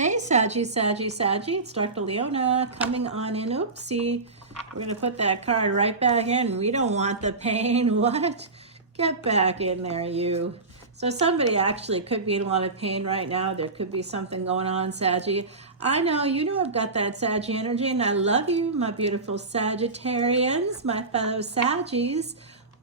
Hey, Saggie, Saggie, Saggie. It's Dr. Leona coming on in. Oopsie. We're going to put that card right back in. We don't want the pain. What? Get back in there, you. So somebody actually could be in a lot of pain right now. There could be something going on, Saggie. I know, you know I've got that Saggie energy, and I love you, my beautiful Sagittarians, my fellow Saggies.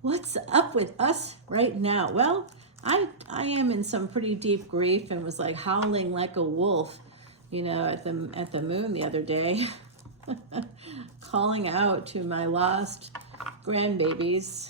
What's up with us right now? Well, I am in some pretty deep grief and was like howling like a wolf, you know, at the moon the other day, calling out to my lost grandbabies.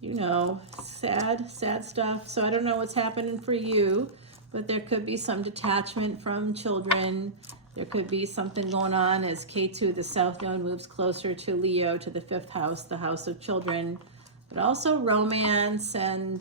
You know, sad stuff. So I don't know what's happening for you, but there could be some detachment from children. There could be something going on as K2, the South Node, moves closer to Leo, to the 5th house, the house of children. But also romance and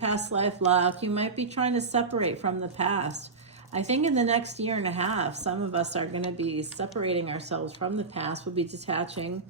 past life luck. You might be trying to separate from the past. I think in the next year and a half, some of us are going to be separating ourselves from the past. We'll be detaching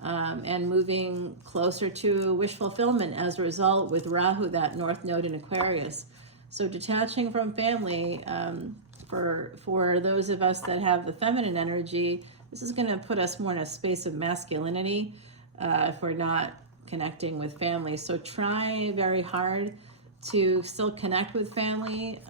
and moving closer to wish fulfillment as a result with Rahu, that North Node in Aquarius. So detaching from family, for those of us that have the feminine energy, this is going to put us more in a space of masculinity if we're not connecting with family. So try very hard to still connect with family,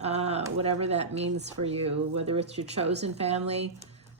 whatever that means for you, whether it's your chosen family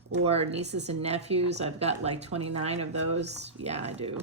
or nieces and nephews. I've got like 29 of those. Yeah, I do.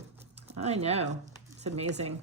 I know. It's amazing.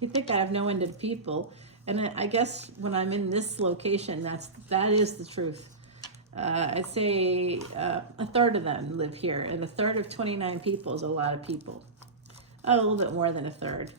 You think I have no end of people. And I guess when I'm in this location, that is the truth. I'd say a third of them live here, and a third of 29 people is a lot of people. Oh, a little bit more than a third.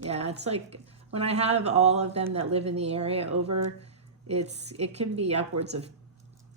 Yeah, it's like when I have all of them that live in the area over, it can be upwards of,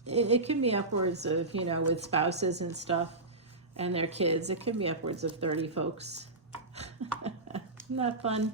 you know, with spouses and stuff and their kids, it can be upwards of 30 folks. Not fun.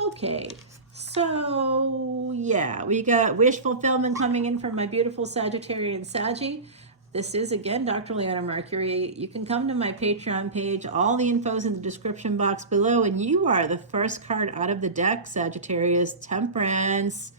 Okay, so yeah, we got wish fulfillment coming in from my beautiful Sagittarian Saggie. This is, again, Dr. Leona Mercury. You can come to my Patreon page. All the info's in the description box below. And you are the first card out of the deck, Sagittarius, Temperance.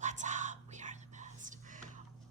What's up? We are the best.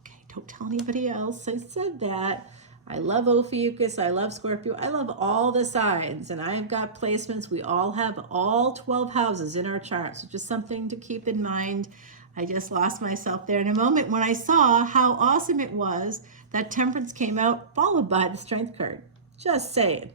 Okay, don't tell anybody else I said that. I love Ophiuchus. I love Scorpio. I love all the signs. And I've got placements. We all have all 12 houses in our chart. So just something to keep in mind. I just lost myself there in a moment when I saw how awesome it was that Temperance came out, followed by the Strength card. Just saying.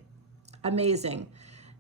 Amazing.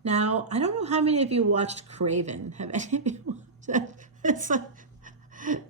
Now, I don't know how many of you watched Craven. Have any of you watched that?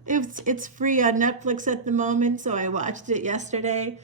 It's free on Netflix at the moment, so I watched it yesterday.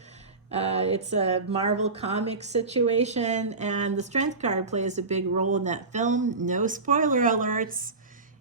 It's a Marvel Comics situation, and the Strength card plays a big role in that film. No spoiler alerts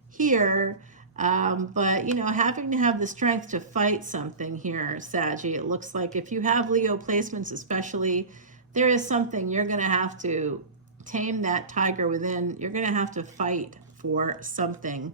here. But, you know, having to have the strength to fight something here, Saggie, it looks like if you have Leo placements especially, there is something you're going to have to tame that tiger within. You're going to have to fight for something,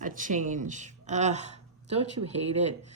a change. Don't you hate it?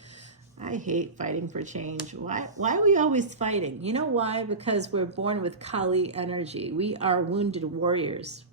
I hate fighting for change. Why are we always fighting? You know why? Because we're born with Kali energy. We are wounded warriors.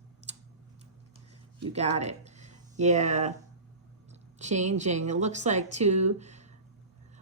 You got it. Yeah. Changing. It looks like two,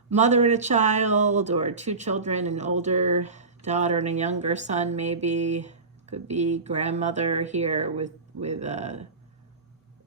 mother and a child, or two children, an older daughter and a younger son, maybe. Could be grandmother here with a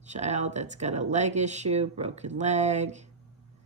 child that's got a leg issue, broken leg.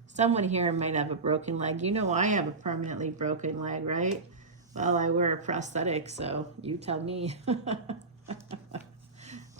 Someone here might have a broken leg. You know I have a permanently broken leg, right? Well, I wear a prosthetic, so you tell me.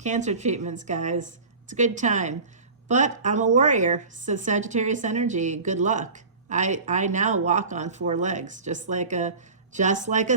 Cancer treatments, guys. It's a good time. But I'm a warrior, so Sagittarius energy, good luck. I now walk on 4 legs, just like a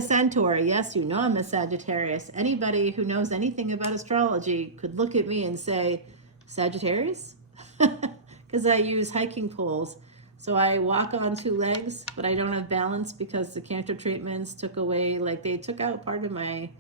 centaur. Yes, you know I'm a Sagittarius. Anybody who knows anything about astrology could look at me and say, Sagittarius? Because I use hiking poles. So I walk on 2 legs, but I don't have balance because the cancer treatments took away, like they took out part of my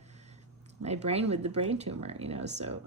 brain with the brain tumor, you know, so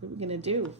what are we gonna do?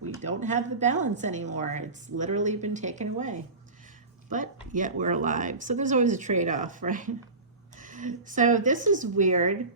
We don't have the balance anymore. It's literally been taken away, but yet we're alive. So there's always a trade-off, right? So this is weird.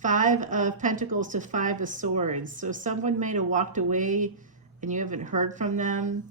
5 of Pentacles to 5 of Swords. So someone might have walked away and you haven't heard from them,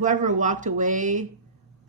whoever walked away,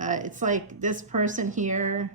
it's like this person here,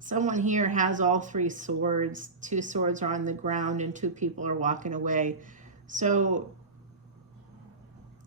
someone here has all 3 swords. 2 swords are on the ground and 2 people are walking away. So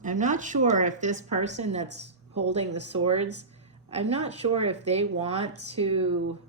I'm not sure if this person that's holding the swords, I'm not sure if they want to,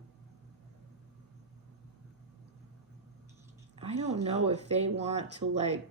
I don't know if they want to like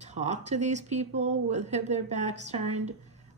talk to these people with their backs turned.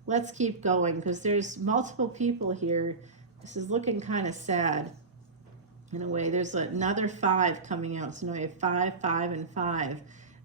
Let's keep going because there's multiple people here. This is looking kind of sad in a way. There's another 5 coming out. So now we have 5, 5, and 5.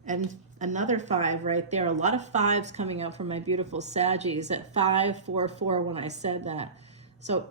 And another 5 right there. A lot of 5s coming out from my beautiful Saggies at 5, 4, 4 when I said that. So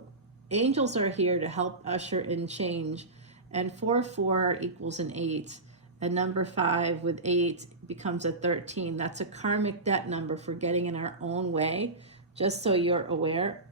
angels are here to help usher in change. And 4, 4 equals an 8. And number 5 with 8 becomes a 13. That's a karmic debt number for getting in our own way. Just so you're aware.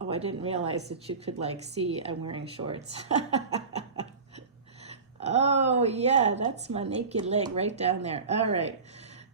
Oh, I didn't realize that you could like see I'm wearing shorts. Oh, yeah, that's my naked leg right down there. All right.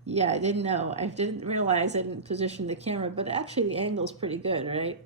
Yeah, I didn't know. I didn't realize I didn't position the camera, but actually the angle's pretty good, right?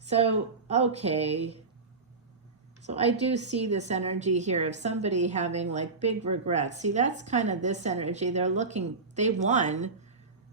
So, okay. So I do see this energy here of somebody having like big regrets. See, that's kind of this energy. They're looking, they won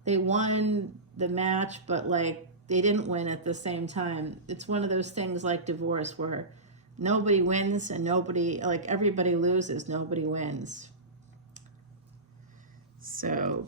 the match, but like they didn't win at the same time. It's one of those things like divorce where nobody wins and nobody, like everybody loses, nobody wins. So,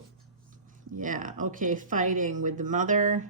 yeah, okay, fighting with the mother.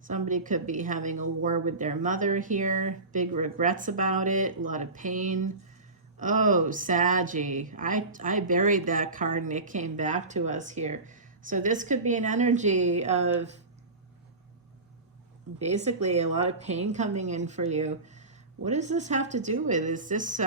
Somebody could be having a war with their mother here. Big regrets about it, a lot of pain. Oh, Saggie, I buried that card and it came back to us here. So this could be an energy of basically a lot of pain coming in for you. What does this have to do with? Is this,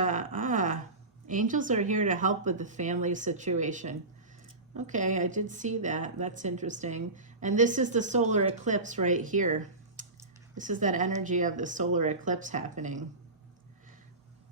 angels are here to help with the family situation. Okay, I did see that. That's interesting. And this is the solar eclipse right here. This is that energy of the solar eclipse happening.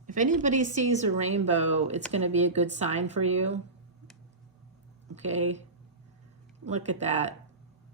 If anybody sees a rainbow, it's going to be a good sign for you. Okay, look at that.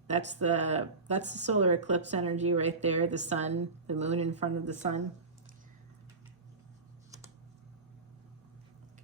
That's the solar eclipse energy right there. The sun, the moon in front of the sun.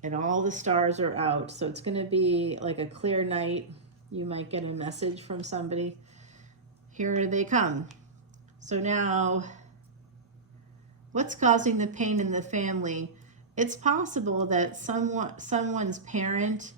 And all the stars are out. So it's going to be like a clear night. You might get a message from somebody. Here they come. So now, what's causing the pain in the family? It's possible that someone's parent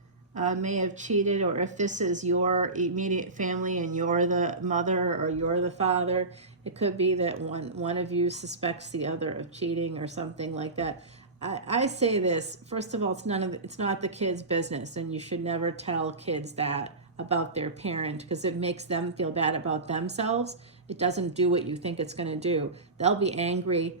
may have cheated, or if this is your immediate family and you're the mother or you're the father, it could be that one of you suspects the other of cheating or something like that. I say this, first of all, it's not the kid's business, and you should never tell kids that about their parent because it makes them feel bad about themselves. It doesn't do what you think it's going to do. They'll be angry,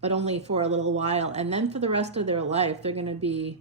but only for a little while, and then for the rest of their life, they're going to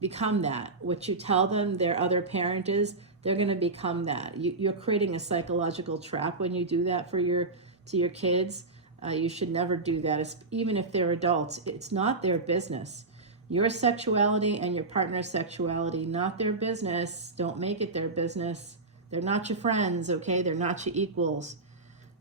become that. What you tell them their other parent is, they're going to become that. You're creating a psychological trap when you do that to your kids. You should never do that, even if they're adults. It's not their business. Your sexuality and your partner's sexuality, not their business. Don't make it their business. They're not your friends, okay? They're not your equals.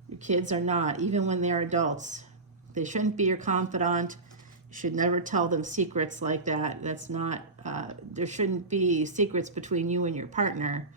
Your kids are not, even when they're adults. They shouldn't be your confidant. You should never tell them secrets like that. That's not, there shouldn't be secrets between you and your partner.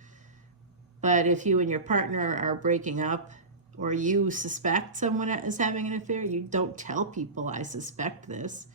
But if you and your partner are breaking up, or you suspect someone is having an affair, you don't tell people, I suspect this.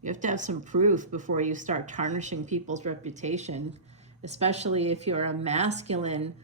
You have to have some proof before you start tarnishing people's reputation, especially if you're a masculine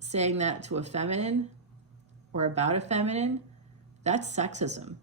saying that to a feminine or about a feminine. That's sexism.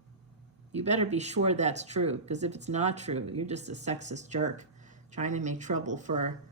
You better be sure that's true, because if it's not true, you're just a sexist jerk trying to make trouble for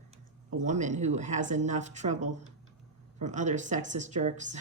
a woman who has enough trouble from other sexist jerks.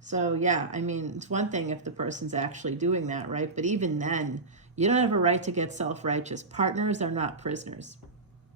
So yeah, I mean, it's one thing if the person's actually doing that, right? But even then, you don't have a right to get self-righteous. Partners are not prisoners.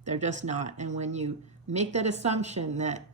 They're just not. And when you make that assumption that,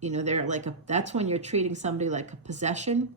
you know, they're like that's when you're treating somebody like a possession,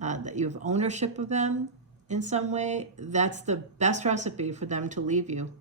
that you have ownership of them in some way. That's the best recipe for them to leave you.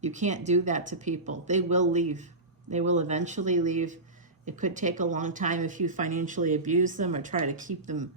You can't do that to people. They will leave. They will eventually leave. It could take a long time if you financially abuse them or try to keep them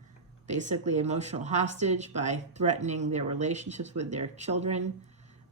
basically emotional hostage by threatening their relationships with their children.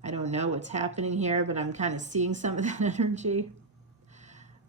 I don't know what's happening here, but I'm kind of seeing some of that energy.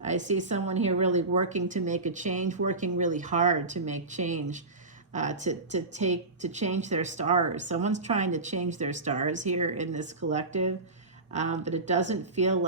I see someone here really working to make a change, working really hard to make change, to change their stars. Someone's trying to change their stars here in this collective, but it feels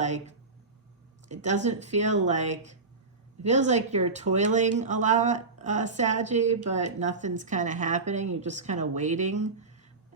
like you're toiling a lot, Saggie, but nothing's kind of happening. You're just kind of waiting.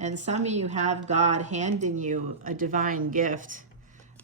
And some of you have God handing you a divine gift,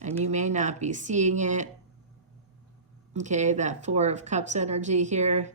and you may not be seeing it. Okay, that Four of Cups energy here,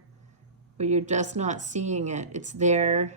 but you're just not seeing it. It's there.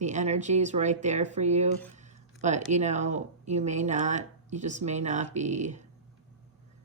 The energy is right there for you. But, you know, you just may not be.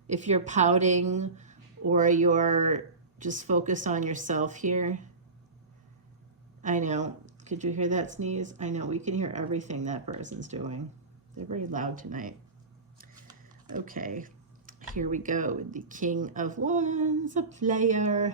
If you're pouting or you're just focused on yourself here. I know. Could you hear that sneeze? I know. We can hear everything that person's doing. They're very loud tonight. Okay. Here we go with the King of Wands, a player.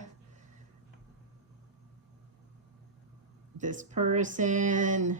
This person,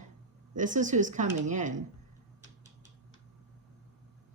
this is who's coming in.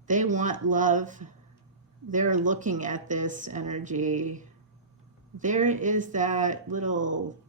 They want love. They're looking at this energy. There is that little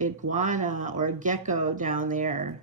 iguana or gecko down there.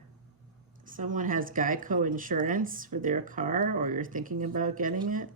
Someone has Geico insurance for their car, or you're thinking about getting it.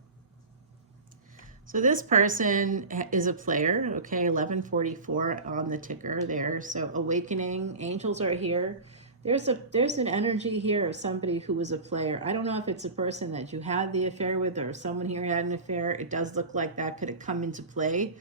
So this person is a player, okay, 1144 on the ticker there. So awakening, angels are here. There's an energy here of somebody who was a player. I don't know if it's a person that you had the affair with or someone here had an affair. It does look like that could have come into play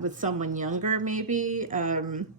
with someone younger maybe. I'm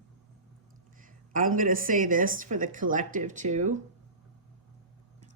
going to say this for the collective too.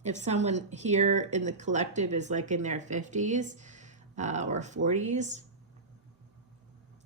If someone here in the collective is like in their 50s, or 40s,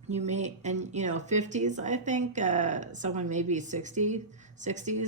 you may, and you know, 50s, I think someone maybe 60s,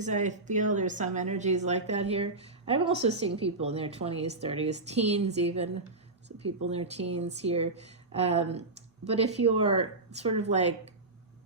I feel there's some energies like that here. I'm also seeing people in their 20s, 30s, teens even, so people in their teens here. But if you're sort of like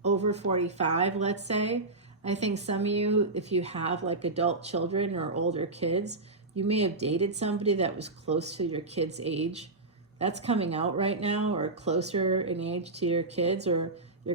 over 45, let's say, I think some of you, if you have like adult children or older kids, you may have dated somebody that was close to your kid's age. That's coming out right now, or closer in age to your kids, or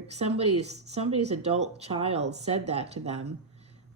somebody's adult child said that to them.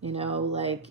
You know, like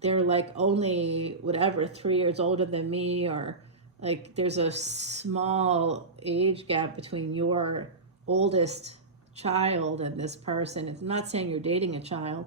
they're like only whatever 3 years older than me, or like there's a small age gap between your oldest child and this person. It's not saying you're dating a child.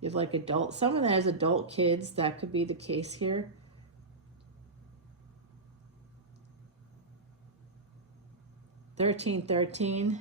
You have like someone that has adult kids. That could be the case here. (1313),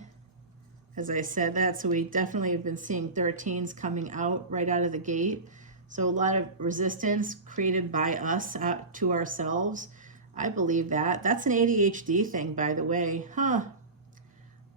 as I said that, so we definitely have been seeing 13s coming out right out of the gate. So a lot of resistance created by us out to ourselves. I believe that. That's an ADHD thing, by the way. Huh.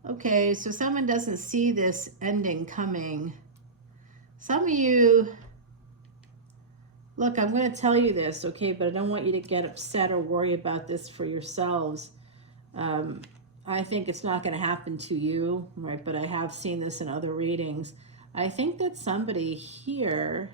Okay, so someone doesn't see this ending coming. Some of you, look, I'm going to tell you this, okay, but I don't want you to get upset or worry about this for yourselves. I think it's not going to happen to you, right? But I have seen this in other readings. I think that somebody here,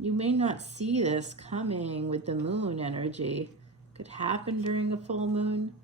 you may not see this coming with the moon energy. Could happen during a full moon.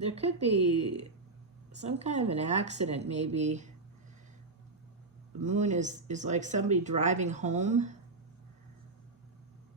There could be some kind of an accident maybe. The moon is like somebody driving home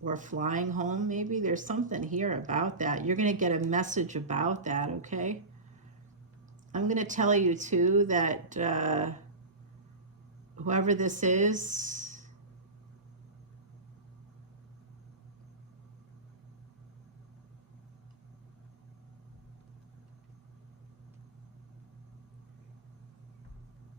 or flying home maybe. There's something here about that. You're going to get a message about that, okay? I'm going to tell you too that whoever this is,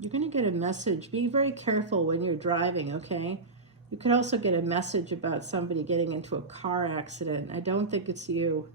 you're going to get a message. Be very careful when you're driving, okay? You could also get a message about somebody getting into a car accident. I don't think it's you,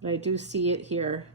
but I do see it here.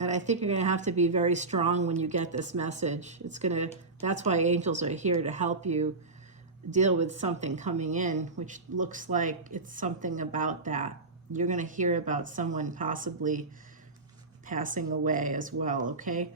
And I think you're going to have to be very strong when you get this message. That's why angels are here, to help you deal with something coming in, which looks like it's something about that. You're going to hear about someone possibly passing away as well, okay?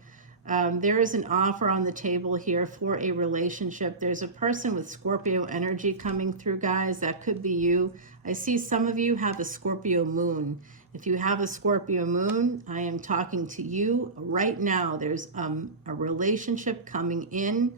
There is an offer on the table here for a relationship. There's a person with Scorpio energy coming through, guys. That could be you. I see some of you have a Scorpio moon. If you have a Scorpio moon, I am talking to you right now. There's a relationship coming in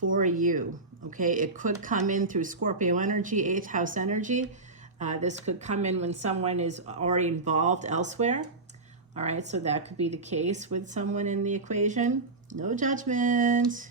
for you, okay? It could come in through Scorpio energy, 8th house energy. This could come in when someone is already involved elsewhere. All right, so that could be the case with someone in the equation. No judgment.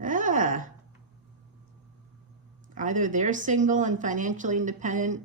Either they're single and financially independent,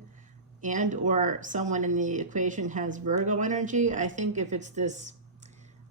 and or someone in the equation has Virgo energy. I think if it's this,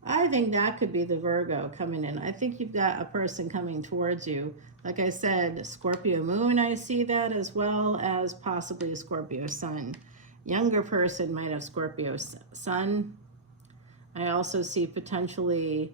I think that could be the Virgo coming in. I think you've got a person coming towards you. Like I said, Scorpio moon, I see that, as well as possibly a Scorpio sun. Younger person might have Scorpio sun. I also see potentially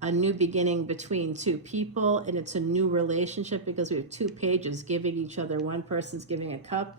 a new beginning between two people, and it's a new relationship because we have 2 pages giving each other. One person's giving a cup.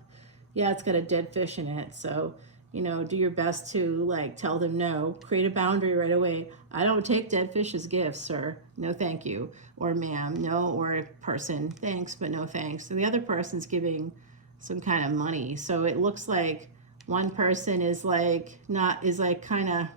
Yeah, it's got a dead fish in it. So, you know, do your best to like tell them no. Create a boundary right away. I don't take dead fish as gifts, sir. No, thank you. Or ma'am, no, or person, thanks, but no thanks. So the other person's giving some kind of money. So it looks like one person is like kind of,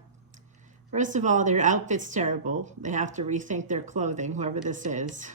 first of all, their outfit's terrible. They have to rethink their clothing, whoever this is.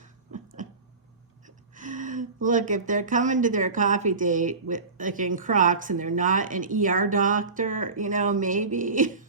Look, if they're coming to their coffee date with like in Crocs and they're not an ER doctor, you know, maybe,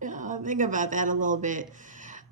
you know, think about that a little bit.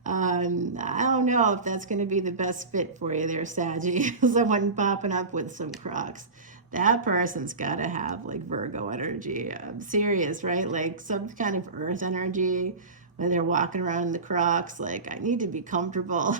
I don't know if that's going to be the best fit for you there, Saggie. Someone popping up with some Crocs. That person's got to have like Virgo energy. I'm serious, right? Like some kind of earth energy when they're walking around in the Crocs. Like, I need to be comfortable.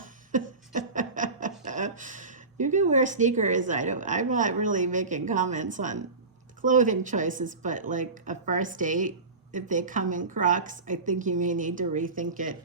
You can wear sneakers. I'm not really making comments on clothing choices, but like a first date, if they come in Crocs, I think you may need to rethink it.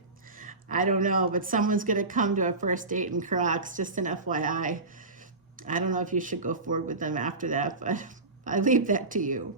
I don't know, but someone's going to come to a first date in Crocs, just an FYI. I don't know if you should go forward with them after that, but I leave that to you.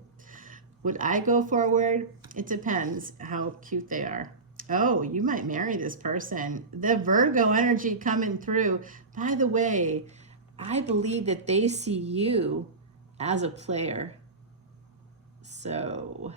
Would I go forward? It depends how cute they are. Oh, you might marry this person. The Virgo energy coming through. By the way, I believe that they see you as a player. So,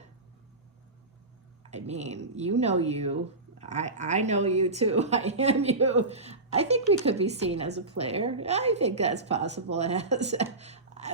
I mean, you know you. I know you too. I am you. I think we could be seen as a player. I think that's possible. I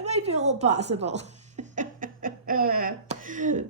might be a little possible.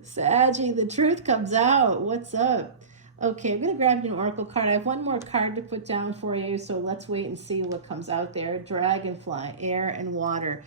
Saggie, the truth comes out. What's up? Okay, I'm going to grab you an oracle card. I have one more card to put down for you, so let's wait and see what comes out there. Dragonfly, air and water.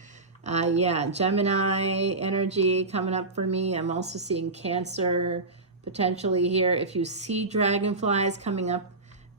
Yeah, Gemini energy coming up for me. I'm also seeing Cancer potentially here. If you see dragonflies coming up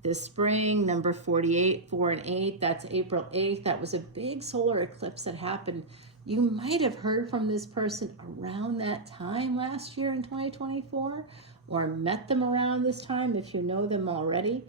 this spring, number 48, 4 and 8, that's April 8th. That was a big solar eclipse that happened. You might have heard from this person around that time last year in 2024, or met them around this time if you know them already.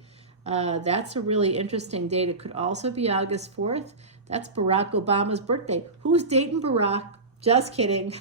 That's a really interesting date. It could also be August 4th. That's Barack Obama's birthday. Who's dating Barack? Just kidding.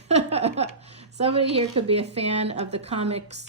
Somebody here could be a fan of the comics,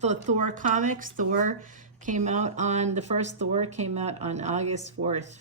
Thor comics. Thor came out on, the first Thor came out on August 4th.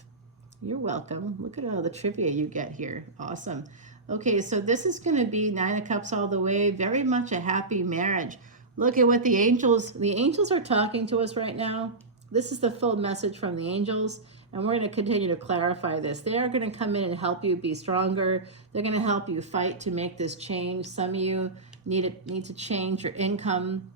You're welcome. Look at all the trivia you get here. Awesome. Okay, so this is going to be 9 of Cups all the way. Very much a happy marriage. Look at what the angels are talking to us right now. This is the full message from the angels, and we're going to continue to clarify this. They are going to come in and help you be stronger. They're going to help you fight to make this change. Some of you need to change your income.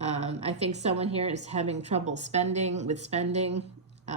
I think someone here is having trouble spending.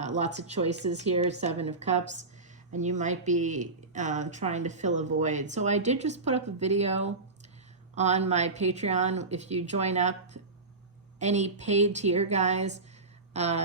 Lots of choices here, 7 of Cups, and you might be trying to fill a void. So I did just put up a video on my Patreon. If you join up any paid tier, guys,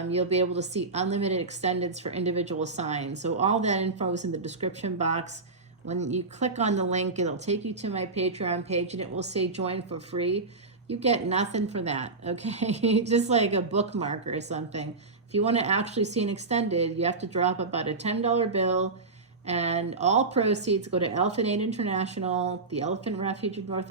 you'll be able to see unlimited extendeds for individual signs. So all that info is in the description box. When you click on the link, it'll take you to my Patreon page, and it will say join for free. You get nothing for that, okay? Just like a bookmark or something. If you want to actually see an extended, you have to drop about a $10 bill, and all proceeds go to Elephant Aid International, the Elephant Refuge of North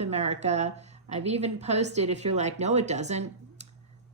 America. I've even posted, if you're like, no, it doesn't,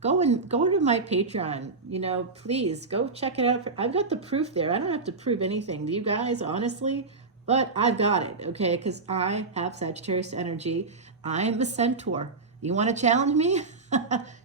go to my Patreon. You know, please go check it out. I've got the proof there. I don't have to prove anything to you guys, honestly, but I've got it, okay? Because I have Sagittarius energy. I'm a centaur. You want to challenge me?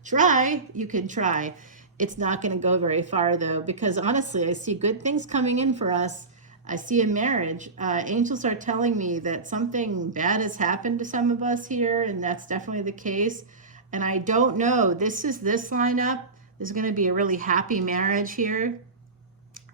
Try. You can try. It's not going to go very far, though, because honestly, I see good things coming in for us. I see a marriage. Angels are telling me that something bad has happened to some of us here, and that's definitely the case. And I don't know. This lineup. There's going to be a really happy marriage here,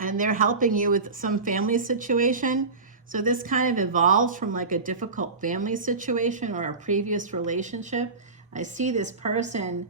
and they're helping you with some family situation. So this kind of evolves from like a difficult family situation or a previous relationship. I see this person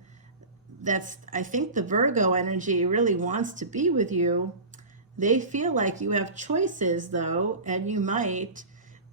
that's, I think the Virgo energy really wants to be with you. They feel like you have choices though, and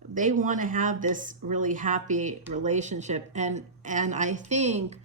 they want to have this really happy relationship. And I think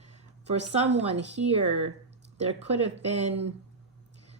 for someone here, there could have been,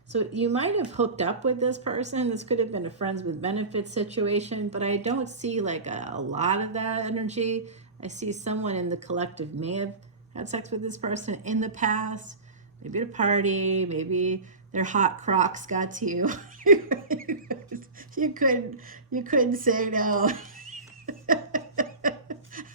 so you might have hooked up with this person. This could have been a friends with benefits situation, but I don't see like a lot of that energy. I see someone in the collective may have had sex with this person in the past, maybe at a party, maybe their hot Crocs got to you. You couldn't say no.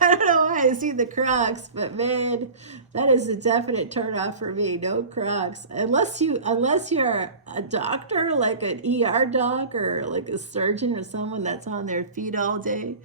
I don't know why I see the Crocs, but man, that is a definite turn off for me. No Crocs, unless you're a doctor, like an ER doc or like a surgeon or someone that's on their feet all day.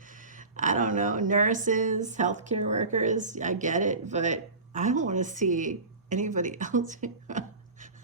I don't know, nurses, healthcare workers, I get it, but I don't want to see anybody else.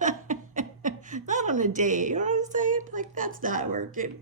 Not on a date, you know what I'm saying? Like, that's not working.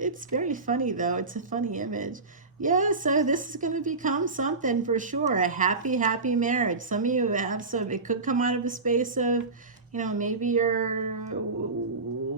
It's very funny, though. It's a funny image. Yeah, so this is going to become something for sure. A happy, happy marriage. Some of you have some, it could come out of a space of, you know, maybe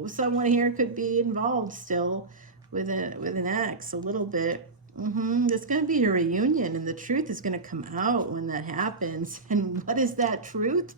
someone here could be involved still with an ex a little bit. There's going to be a reunion, and the truth is going to come out when that happens. And what is that truth?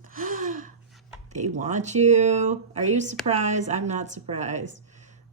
They want you. Are you surprised? I'm not surprised.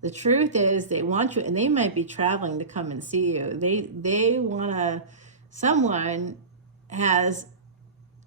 The truth is they want you, and they might be traveling to come and see you. They want to, someone has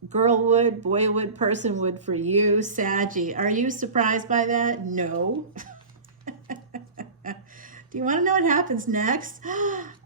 girlwood, boywood, personwood for you, Saggie. Are you surprised by that? No. Do you want to know what happens next?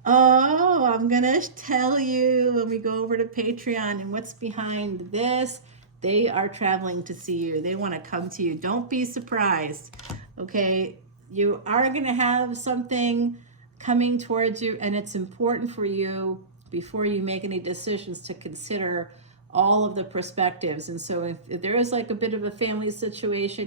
Oh, I'm going to tell you when we go over to Patreon. And what's behind this? They are traveling to see you. They want to come to you. Don't be surprised. Okay? You are going to have something coming towards you, and it's important for you before you make any decisions to consider all of the perspectives. And so if there is like a bit of a family situation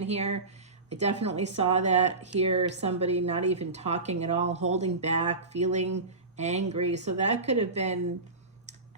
here, I definitely saw that here, somebody not even talking at all, holding back, feeling angry. So that could have been,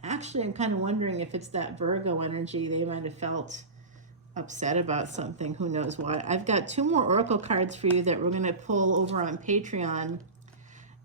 actually, I'm kind of wondering if it's that Virgo energy. They might have felt upset about something. Who knows why. I've got 2 more Oracle cards for you that we're going to pull over on Patreon.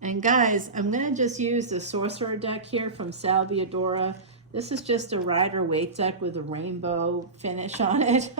And guys, I'm going to just use the Sorcerer deck here from Salviadora. This is just a Rider-Waite deck with a rainbow finish on it.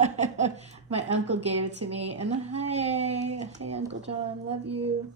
My uncle gave it to me. And hey, Uncle John, love you.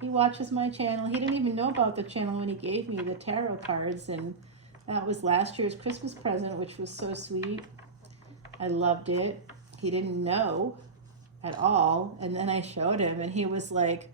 He watches my channel. He didn't even know about the channel when he gave me the tarot cards. And that was last year's Christmas present, which was so sweet. I loved it. He didn't know at all. And then I showed him, and he was like,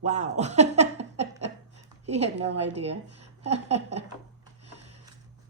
wow. He had no idea.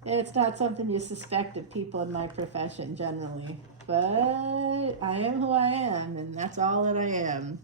It's not something you suspect of people in my profession generally, but I am who I am, and that's all that I am.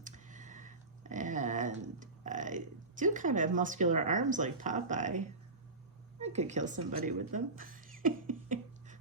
And I do kind of have muscular arms like Popeye. I could kill somebody with them.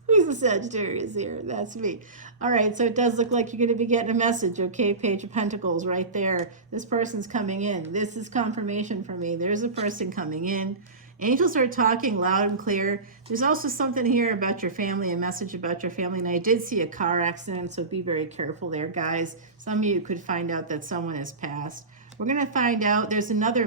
Who's the Sagittarius here? That's me. All right, so it does look like you're going to be getting a message, okay? Page of Pentacles right there. This person's coming in. This is confirmation for me. There's a person coming in. Angels are talking loud and clear. There's also something here about your family, a message about your family. And I did see a car accident, so be very careful there, guys. Some of you could find out that someone has passed. We're going to find out. There's another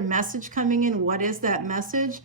message coming in. What is that message?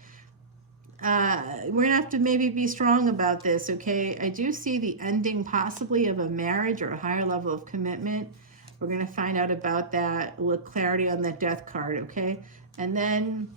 we're gonna have to maybe be strong about this, okay? I do see the ending possibly of a marriage or a higher level of commitment. We're gonna find out about that with clarity on that death card, okay? And then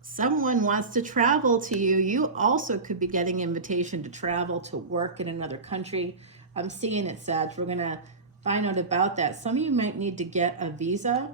someone wants to travel to you. You also could be getting invitation to travel to work in another country. I'm seeing it, Sag. We're gonna find out about that. Some of you might need to get a visa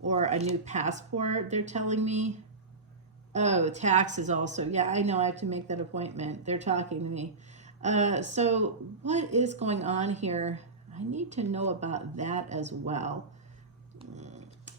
or a new passport, they're telling me. Oh, taxes also. Yeah, I know I have to make that appointment. They're talking to me. So what is going on here? I need to know about that as well.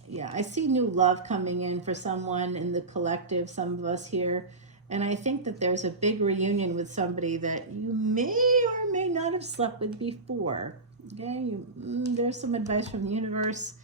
Yeah, I see new love coming in for someone in the collective, some of us here. And I think that there's a big reunion with somebody that you may or may not have slept with before. Okay, there's some advice from the universe.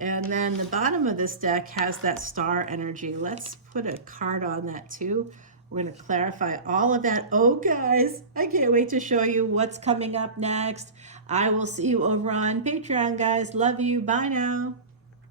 And then the bottom of this deck has that star energy. Let's put a card on that too. We're going to clarify all of that. Oh, guys, I can't wait to show you what's coming up next. I will see you over on Patreon, guys. Love you. Bye now.